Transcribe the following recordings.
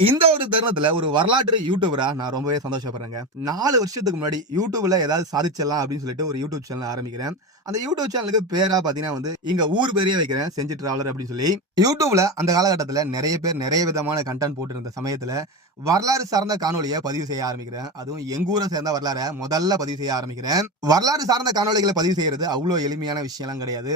இந்த ஒரு தருணத்துல ஒரு வரலாற்று யூடியூபரா நான் ரொம்பவே சந்தோஷப்படுறேங்க. 4 வருஷத்துக்கு முன்னாடி யூடியூப்ல ஏதாவது சாதிச்சிடலாம் அப்படின்னு சொல்லிட்டு ஒரு யூடியூப் சேனல் ஆரம்பிக்கிறேன். அந்த யூடியூப் சேனலுக்கு பேரா பார்த்தீங்கன்னா எங்க ஊர் பேரையே வைக்கிறேன். செஞ்சி டிராவலர் அப்படின்னு சொல்லி. யூடியூப்ல அந்த காலகட்டத்துல நெறைய பேர் நெறைய விதமான கன்டென்ட் போட்டிருந்த சமயத்துல, வரலாறு சார்ந்த காணொளிய பதிவு செய்ய ஆரம்பிக்கிறேன். அதுவும் எங்க ஊர சேர்ந்த வரலாற முதல்ல பதிவு செய்ய ஆரம்பிக்கிறேன். வரலாறு சார்ந்த காணொளிகள பதிவு செய்யறது அவ்ளோ எளிமையான விஷயம்லாம் கிடையாது.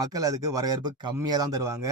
மக்கள் அதுக்கு வரவேற்பு கம்மியா தான் தருவாங்க.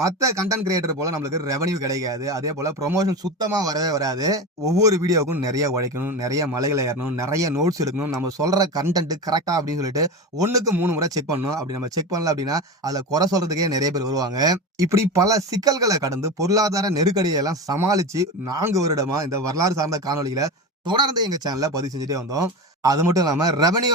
மத்த கன்டென்ட் கிரியேட்டர் போல நம்மளுக்கு ரெவென்யூ கிடைக்காது. அதே போல புரமோஷன் சுத்தமா வரவே வராது. ஒவ்வொரு வீடியோவுக்கும் நெறைய உழைக்கணும், நெறைய மலைகள ஏறணும், நெறைய நோட்ஸ் எடுக்கணும். நம்ம சொல்ற கன்டென்ட் கரெக்ட்டா அப்படின்னு சொல்லிட்டு 1க்கு 3 முறை செக் பண்ணணும். அப்படி நம்ம செக் பண்ணல அப்படின்னா, அதுல குறை சொல்றதுக்கே நெறைய பேர் வருவாங்க. இப்படி பல சிக்கல்கள கடந்து பொருளாதார நெருக்கடிய எல்லாம் சமாளிச்சு 4 வருடமா இந்த வரலாறு சார்ந்த காணொளிகள தொடர்ந்து எங்க சேனல்ல பதிவு செஞ்சுட்டே வந்தோம். அது மட்டும் இல்லாம ரெவென்யூ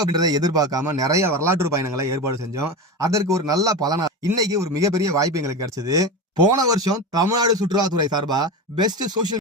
அப்படின்றத எதிர்பார்க்காம நெறைய வரலாற்று பயணங்கள ஏற்பாடு செஞ்சோம். அதற்கு ஒரு நல்ல பலனா இன்னைக்கு ஒரு மிகப்பெரிய வாய்ப்பு எங்களுக்கு கிடைச்சது. போன வருஷம் தமிழ்நாடு சுற்றுலாத்துறை சார்பா பெஸ்ட் சோசியல்